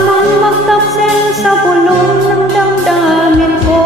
lamang magtaksil sa bulong ng damdamin ko.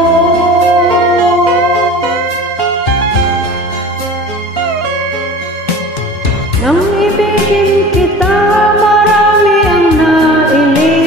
Nang ibigin kita, marami ang nailing.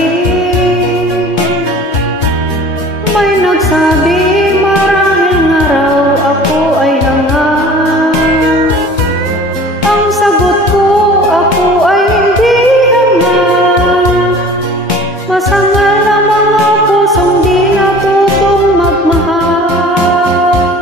May nagsabi marahil nga raw ako ay hangal. Ang sagot ko, ako ay hindi hangal. Masangal na mga pusong di natutong magmahal.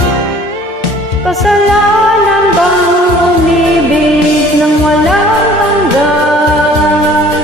Kasalanan bang umibig nang walang hanggan?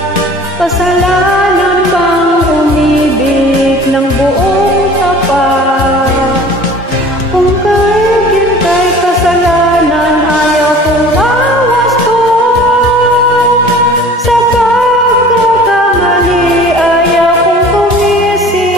Kasalanan bang umibig ng buong tapat? Kung kaigin kay kasalanan, ayaw kong mawasto. Sa pagkakamali, ayaw kong gumising.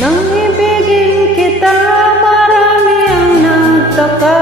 Nang ibigin kita, marami ang nagtaka.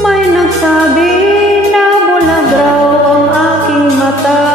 May nagsabi na bulag raw ang aking mata.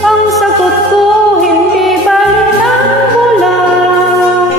Ang sagot ko, hindi bali ng bulag.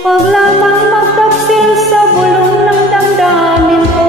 Wag lamang magtaksil sa bulong ng damdamin ko.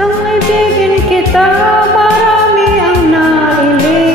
Nang ibigin kita, marami ang nailing.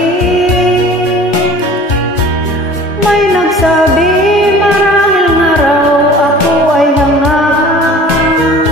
May nagsabi marahil nga raw ako ay hangal.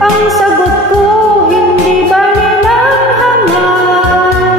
Ang sagot ko, hindi bali ng hangal.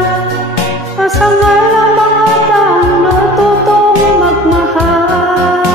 Masangal ang mga taong natutong magmahal.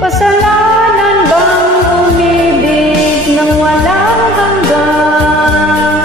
Kasalanan bang umibig nang walang hanggan?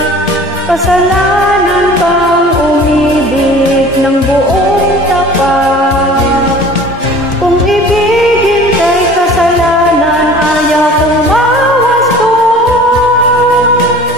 Kasalanan bang umibig ng buong tapat? Kung ibigin kay kasalanan, ayaw kong mawasto.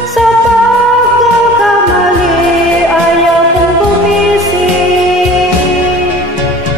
Sa pagkakamali, ayaw kong gumising.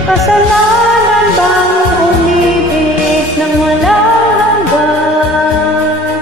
Kasalanan bang umibig nang walang hanggan?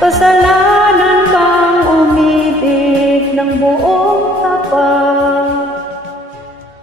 Kasalanan bang umibig ng buong tapat?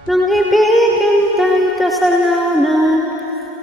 Nang ibigin kay kasalanan,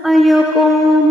ayaw kong